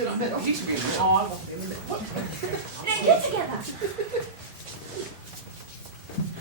in the middle. He should be in the middle. Oh, I want to be in the middle. Get together.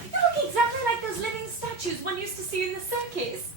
You look exactly like those living statues one used to see in the circus.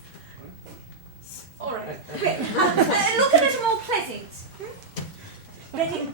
All right. Great. Look a little more pleasant. Ready?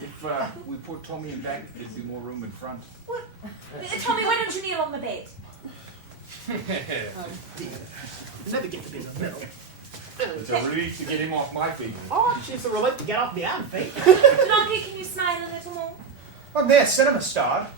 If we put Tommy in back, there'd be more room in front. What? Tommy, why don't you kneel on the bed? Never get to be in the middle. It's a relief to get him off my feet. Oh, it's a relief to get off my own feet. Lumpy, can you smile a little more? I'm there, cinema star.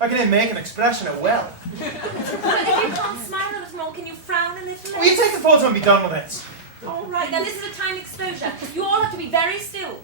I can then make an expression at will. Well, if you can't smile a little more, can you frown a little Will you less? take the photo and be done with it? All right, now this is a time exposure. You all have to be very still.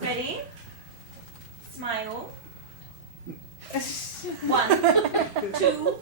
Ready? Smile. 1, 2,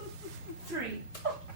3.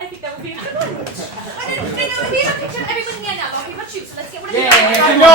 I think that would be a good one. I didn't think it would be a picture of everyone here now, Lumpy, but you, so let's get one of you. Yeah. No.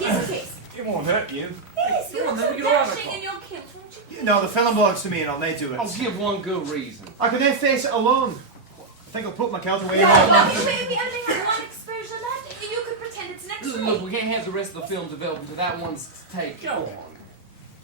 Yes, it is. It won't hurt you. Yes, you look so dashing in your kilt, won't you? No, the film belongs to me and I'll need to it. I'll give one good reason. I can then face it alone. I think I'll put my kilt away. No, Lumpy, we only have one exposure left. You could pretend it's an X-ray. Look, we can't have the rest of the film develop until that one's taken. Go on.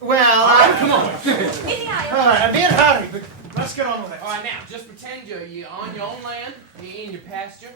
Well, Come on. In the aisle. alright, I'm being hurry, but let's get on with it. All right, now, just pretend you're on your own land, in your pasture,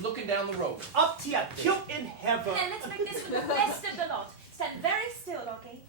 looking down the road. Up to your kilt in heaven. Then let's make this with the best of the lot. Stand very still, Lumpy.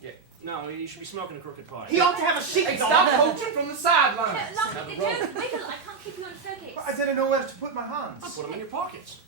No, you should be smoking a crooked pipe. He ought to have a sheep Hey, dog. stop poaching from the sidelines. Lumpy, don't wiggle. I can't keep you in focus. I didn't know where to put my hands. Put them in your pockets.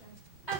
Lumpy,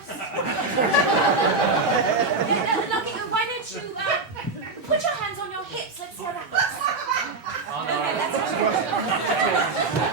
why don't you put your hands on your hips? Let's see how that looks. Okay, that's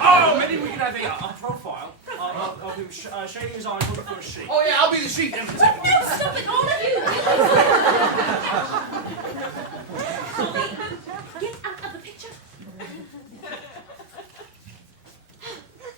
Oh, maybe we could have a profile of him shading his eyes looking for a sheep. Oh, yeah, I'll be the sheep. No, stop it, all of you! Tommy, get out of the picture.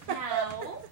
Now,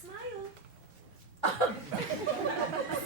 smile.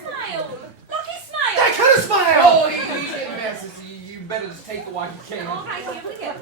Smile. Lucky smile. I could have smiled! Oh, he's getting messes. You better just take it while you can. All right, here we go.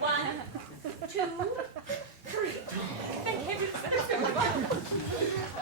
1, 2, 3.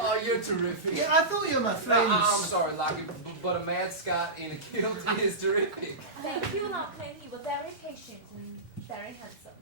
Oh, you're terrific. Yeah, I thought you were my friends. I'm sorry, Lockie, but a mad Scot in a kilt is terrific. Thank you, Lachlan. You were very patient and very handsome.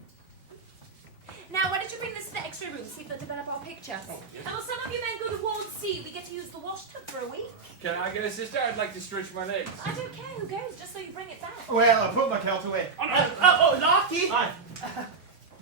Now, why don't you bring this to the extra room, see if they'll develop our picture. Oh, yeah. And will some of you men go to Ward C? We get to use the wash tub for a week. Can I go, sister? I'd like to stretch my legs. I don't care who goes, just so you bring it back. Well, I put my kilt away. Lockie. Hi.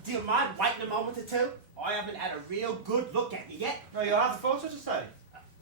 Do you mind waiting a moment or two? I haven't had a real good look at you yet. No, you'll have the photo to study.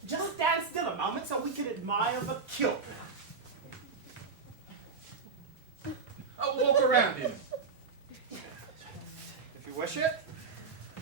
Just stand still a moment so we can admire the kilt. Walk around him. If you wish it.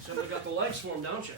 Certainly got the legs for him, don't you?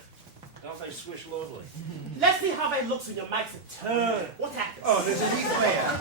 Don't they swish lovely? Let's see how they looks when you makes a turn. What happens? Oh, there's a wee player.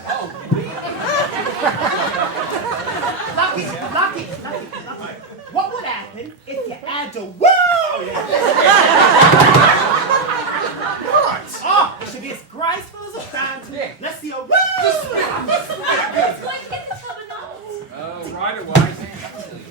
Lucky. What would happen if you had to woo? What? Oh, it should be as graceful as a fountain. Yeah. Let's see a woo. It's going to get the tub or not. Oh, right away.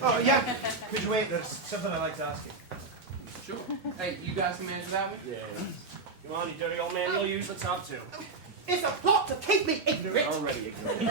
Oh, yeah. Could you wait? There's something I'd like to ask you. Sure. Hey, you guys can manage without me? Yeah. Come on, you dirty old man, you'll use the tub too. It's a plot to keep me ignorant. Already ignorant.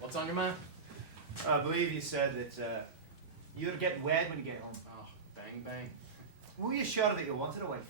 What's on your mind? I believe you said that you're getting wed when you get home. Oh, bang, bang. Were you sure that you wanted a wife?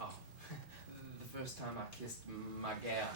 Oh, the first time I kissed my gal.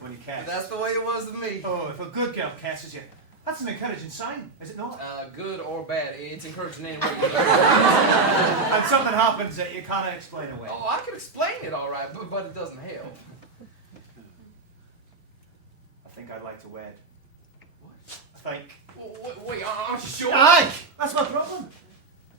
When you But kiss. that's the way it was to me. Oh, if a good girl kisses you, that's an encouraging sign, is it not? Good or bad, it's encouraging anyway. And something happens that you can't explain away. Oh, I can explain it all right, but it doesn't help. I think I'd like to wed. What? I think. Wait, aren't you sure? Aye! That's my problem.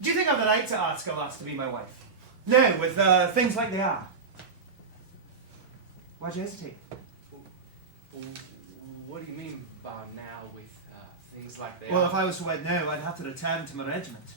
Do you think I've the right to ask a lass to be my wife? No, with things like they are. Why'd you hesitate? What do you mean by now with things like that? Well, if I was to wed now, I'd have to return to my regiment.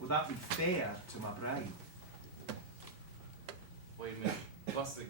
Would that be fair to my bride? Wait a minute. Buster,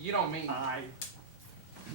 you don't mean... Aye.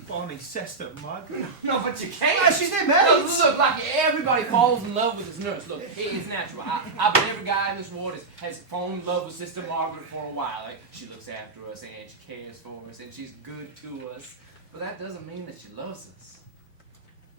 Bonnie sister Margaret. No, but you can't. Ah, she's their married. Look, like everybody falls in love with his nurse. Look, it's natural. I bet every guy in this ward has fallen in love with Sister Margaret for a while. Like, she looks after us and she cares for us and she's good to us. But that doesn't mean that she loves us.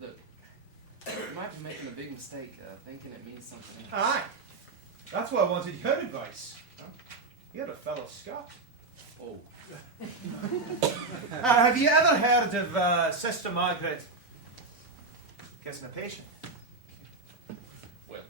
Look, you might be making a big mistake thinking it means something else. Aye. That's why I wanted your advice. Huh? You're a fellow Scot. Oh. Have you ever heard of Sister Margaret kissing a patient? Well,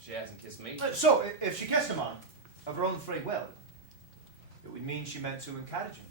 she hasn't kissed me. So, if she kissed a man of her own free will, it would mean she meant to encourage him.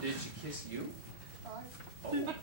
Did she kiss you? Oh.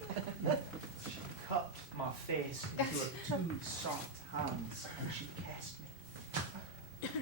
She cut my face into her two soft hands and she kissed me.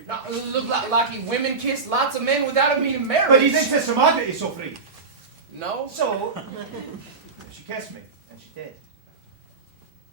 Now, look like women kiss lots of men without it meaning marriage. But you think Sister Margaret is so free? No. So, if she kissed me, and she did,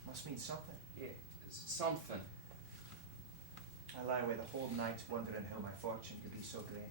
must mean something. Yeah, something. I lie awake the whole night wondering how my fortune could be so great.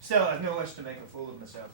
Still, I've no wish to make a fool of myself.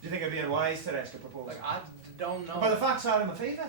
Do you think I'd be unwise to risk a proposal? Like, I don't know. But the facts are in my favour.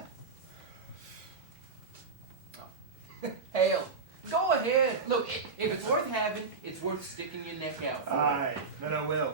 Hell, go ahead. Look, if it's worth having, it's worth sticking your neck out for. Aye, then I will.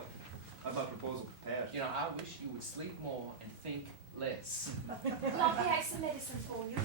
I've my proposal prepared. You know, I wish you would sleep more and think less. Lockie, I have some medicine for you.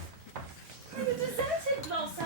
You deserted, Blossom.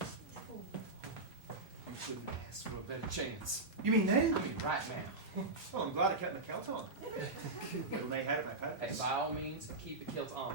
You couldn't ask for a better chance. You mean now? I mean, right now. Oh, I'm glad I kept my kilt on. It may hurt my Hey, purpose. by all means, keep the kilt on.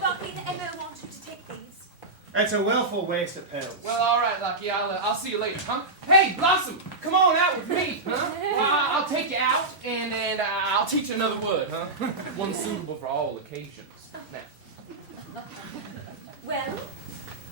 Lockie, Emma wants you to take these. It's a willful waste of pills. Well, all right, Lucky. I'll see you later, huh? Hey, Blossom, come on out with me, huh? I'll take you out, and I'll teach you another word, huh? One suitable for all occasions. Now. Well,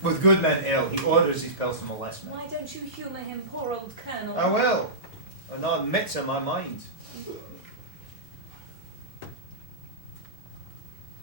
With good men ill, he orders his pills to molest men. why don't you humour him, poor old Colonel? I will. And not admits in my mind.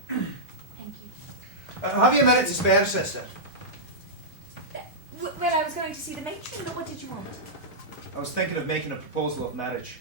Thank you. Have you a minute to spare, sister? Well, I was going to see the matron, but what did you want? I was thinking of making a proposal of marriage.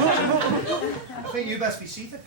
I think you best be seated.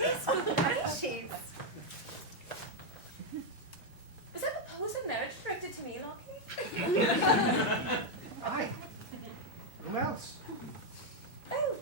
Yes, good gracious. Was that proposal of marriage directed to me, Lockie? Aye. Who else? Oh,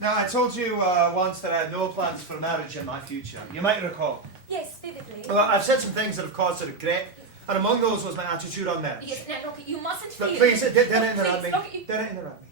Now, I told you once that I had no plans for marriage in my future. You might recall. yes, vividly. Well, I've said some things that have caused her regret, and among those was my attitude on marriage. Yes, now, Lockie, you mustn't feel... But please, don't interrupt Please, me. Lockie, Don't interrupt me.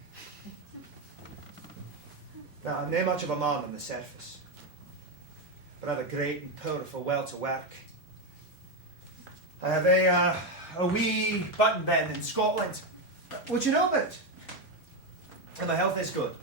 Now, I'm not much of a man on the surface, but I have a great and powerful will to work. I have a wee button bin in Scotland. Would you know about it? And my health is good,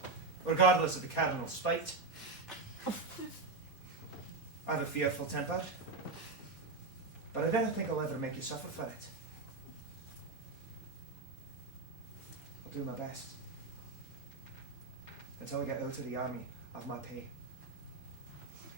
regardless of the cardinal's spite. I have a fearful temper, but I don't think I'll ever make you suffer for it. I'll do my best. Until I get out of the army, I've my pay.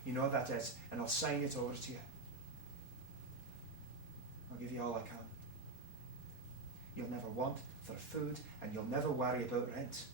You know that is, and I'll sign it over to you. I'll give you all I can. You'll never want for food, and you'll never worry about rent.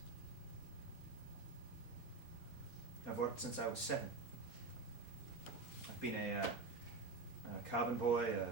I've worked since I was 7. I've been a cabin boy, a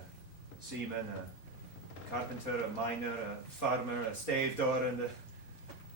seaman, a carpenter, a miner, a farmer, a stavedor, and a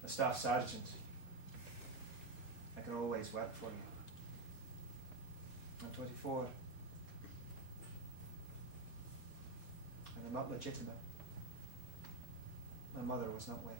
staff sergeant. I can always work for you. I'm 24. And I'm not legitimate. My mother was not wed.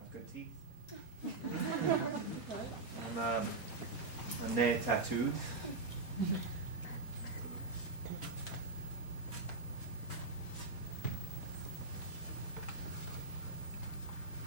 I've good teeth. I'm nae tattooed.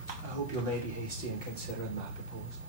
I hope you'll maybe hasty in considering my proposal.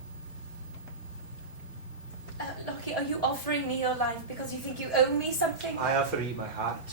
Lockie, are you offering me your life because you think you owe me something? I offer ye my heart,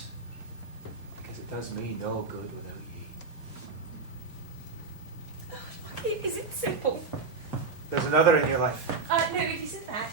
because it does me no good without ye. Oh, Lockie, is it simple? There's another in your life. No, it isn't that.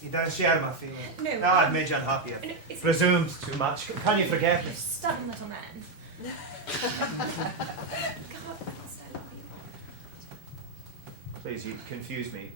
You don't share my feelings. No. No, I've made you unhappy. I've No, it's presumed too much. Can you forget me? you stubborn little man. God, must I love you? Please, you confuse me.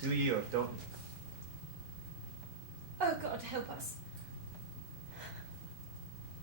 Do you or don't you? Oh, God, help us.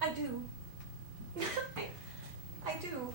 I do. I do.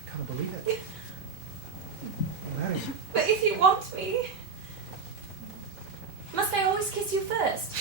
I can't believe it. Mary. But if you want me, must I always kiss you first?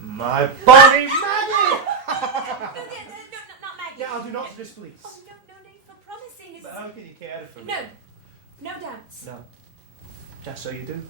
My body, Maggie! No, not Maggie. Yeah, I'll do not displease. Oh, no need for promising. It's... But how can you care for me? No doubts. No. Just so you do.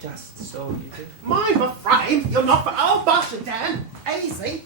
Just so you do. Mind the frame, you're not for old bastard, Dan. Easy.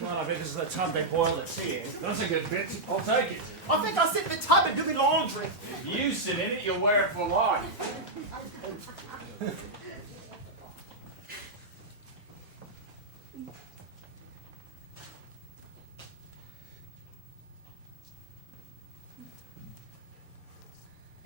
Well, I bet this is the tub they boil at sea in. That's a good bit. I'll take it. I think I'll sit in the tub and do my laundry. If you sit in it, you'll wear it for life.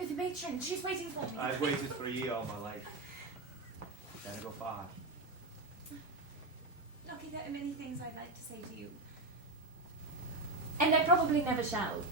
Oh, the matron, she's waiting for me. I've waited for you all my life. Then I go far. Lockie, there are many things I'd like to say to you. And I probably never shall.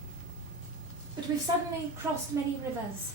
But we've suddenly crossed many rivers.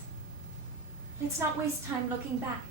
Let's not waste time looking back.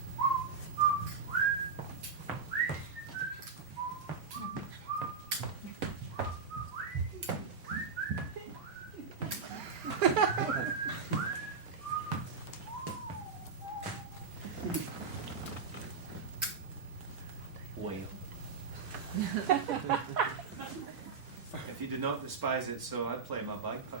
If you do not despise it, so I play my bagpipe.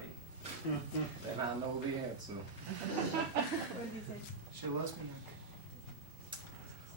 Then I know the answer. She loves me.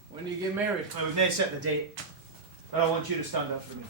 When do you get married? Well, we've now set the date. But I want you to stand up for me.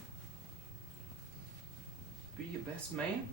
Be your best man?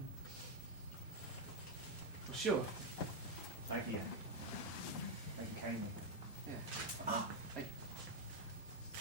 Well, sure. Thank you. Thank you kindly. Yeah.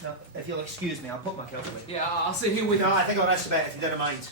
No, if you'll excuse me, I'll put my coat away. Yeah, I'll sit here with you. No, I think I'll rest a bit if you don't mind.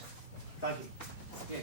Thank you. Yeah.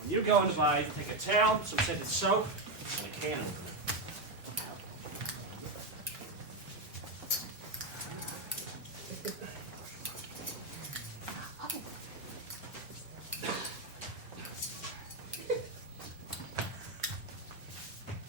When you go into my, take a towel, some scented soap, and a can opener.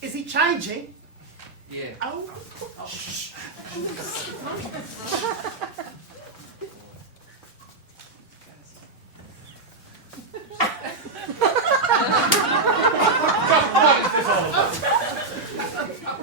Is he changing? Yeah. Oh. Shh.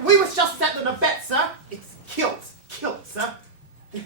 We was just settling a bet, sir. It's kilt, sir.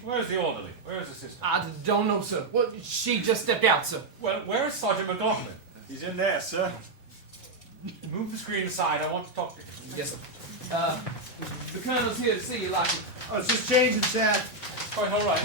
Where's the orderly? Where's the sister? I don't know, sir. Well, she just stepped out, sir. Well, where is Sergeant McLaughlin? He's in there, sir. Move the screen aside. I want to talk to him. Yes, sir. The colonel's here to see you, Lockie. Oh, it's just changing, sir. Quite all right.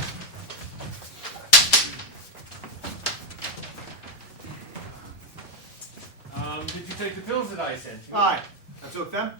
Did you take the pills that I sent you? Aye, I took them.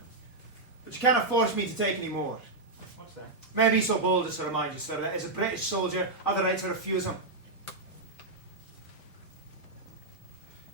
But you cannot force me to take any more. What's that? May I be so bold as to remind you, sir, that as a British soldier, I have the right to refuse them.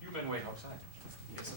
You men wait outside. Yes, sir.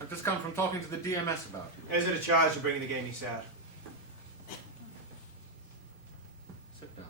I've just come from talking to the DMS about you. Is it a charge you're bringing against me, sir? Sit down.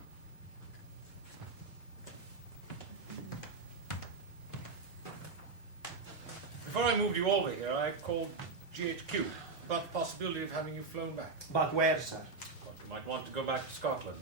Before I moved you over here, I called GHQ about the possibility of having you flown back. Back where, sir? Thought you might want to go back to Scotland.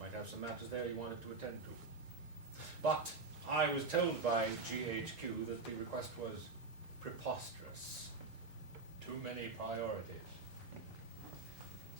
Might have some matters there you wanted to attend to. But I was told by GHQ that the request was preposterous. Too many priorities.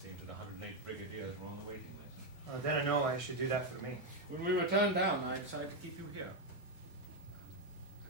Seems that 108 brigadiers were on the waiting list. Then I know I should do that for me. When we were turned down, I decided to keep you here.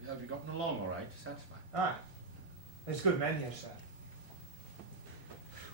Have you gotten along all right? Satisfied? Aye. There's good men here, sir.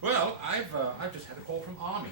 Well, I've just had a call from Army.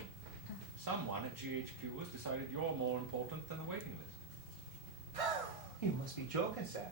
Someone at GHQ has decided you're more important than the waiting list. You must be joking, sir.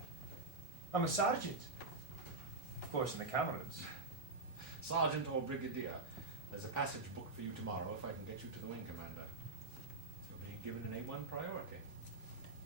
I'm a sergeant. Of course, in the cameras. Sergeant or Brigadier, there's a passage booked for you tomorrow if I can get you to the wing commander. You'll be given an A1 priority.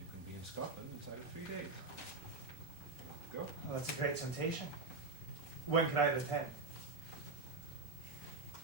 You can be in Scotland inside of 3 days. Go. Well, that's a great temptation. When can I attend?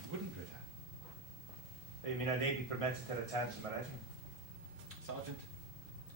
You wouldn't return. You mean I may be permitted to return to my regiment? Sergeant,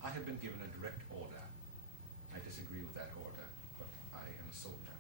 I have been given a direct order. I disagree with that order, but I am a soldier.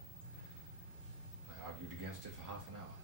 I argued against it for half an hour.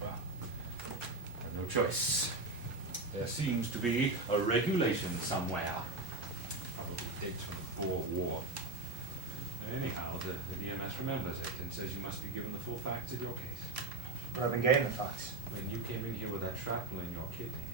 Well, I have no choice. There seems to be a regulation somewhere. Probably dates from the Boer War. Anyhow, the DMS remembers it and says you must be given the full facts of your case. But I've been getting the facts. When you came in here with that shrapnel in your kidney,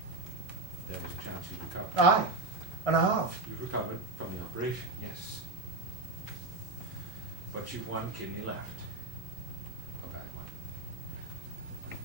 there was a chance you'd recover. Aye, and I have. You've recovered from the operation, yes. But you've one kidney left. A bad one.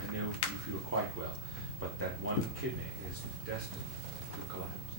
I know you feel quite well, but that one kidney is destined to collapse.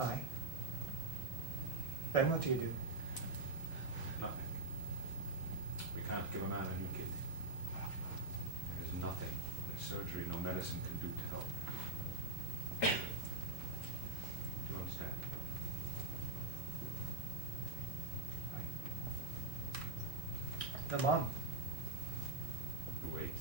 Aye. Then what do you do? Nothing. We can't give a man a new kidney. There is nothing that surgery nor medicine can do to help. Do you understand? A month. You wait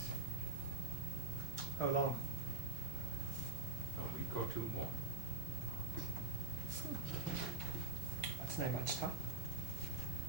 How long? a week or two more. That's not much time.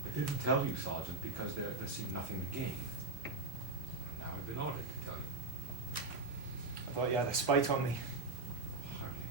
I didn't tell you, Sergeant, because there seemed nothing to gain. Now I've been ordered to tell you. I thought you had a spite on me. Hardly.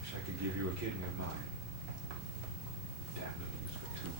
Wish I could give you a kidney of mine. Damn little use for two.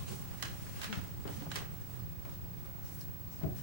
Would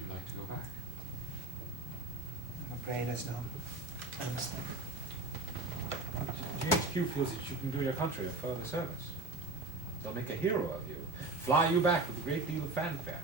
you like to go back? My brain is numb. I understand. GHQ feels that you can do your country a further service. They'll make a hero of you, fly you back with a great deal of fanfare.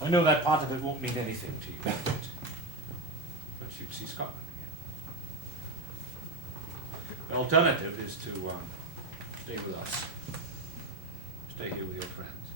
I know that part of it won't mean anything to you, but you'd see Scotland again. The alternative is to stay with us, stay here with your friends.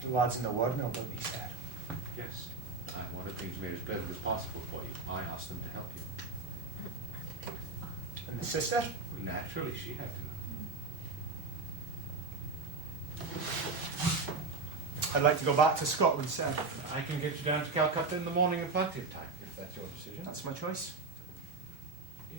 The lads in the ward know about me, sir. Yes, I wanted things made as pleasant as possible for you. I asked them to help you. And the sister? Naturally, she had to know. I'd like to go back to Scotland, sir. I can get you down to Calcutta in the morning in plenty of time, if that's your decision. That's my choice.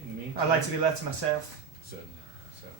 In the meantime, I'd like to be left to myself. Certainly, certainly.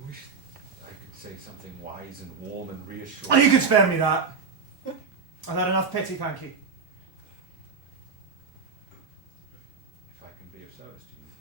I wish I could say something wise and warm and reassuring. Oh, you can spare me that. I've had enough pity, thank you. If I can be of service to you,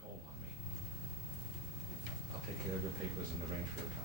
call on me. I'll take care of your papers and arrange for your transport.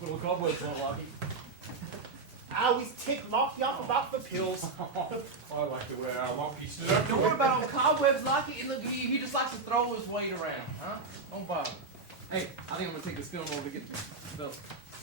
Little cobwebs on lucky. I always tick Marky up about the pills. I like the way our monkey stood up. Don't worry about them cobwebs, Lucky. Look, he just likes to throw his weight around, huh? Don't bother. Hey, I think I'm gonna take this film over to get the bill.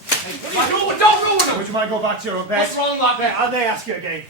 Hey, what are you doing? Don't ruin them! Would you mind go back to your own bed? What's wrong, Lucky? I may ask you again.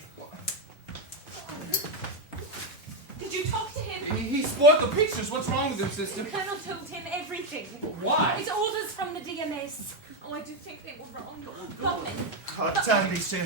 Did you talk to him? He spoiled the pictures. What's wrong with him, sister? The Colonel told him everything. Why? It's orders from the DMS. Oh, I do think they were wrong. Robin. I'll turn these two.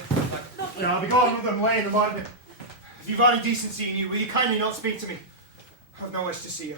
Lucky. Yeah, I'll be going with them away in the morning. If you've any decency in you, will you kindly not speak to me? I've no wish to see you.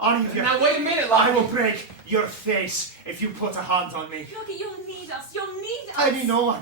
Any of you. Now wait a minute, I Lucky. will break your face if you put a hand on me. Lucky, you'll need us. You'll need us. I need no one.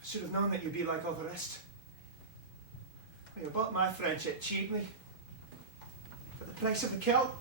I should have known that you'd be like all the rest. You bought my friendship cheaply. For the price of the kill.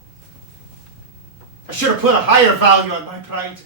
I should have put a higher value on my pride.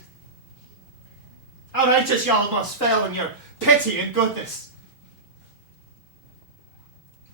How righteous y'all must feel in your pity and goodness.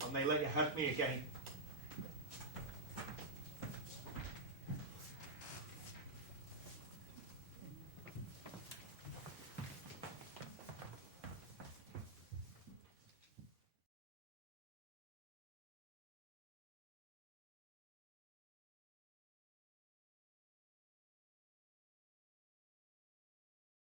I'll may let you hurt me again.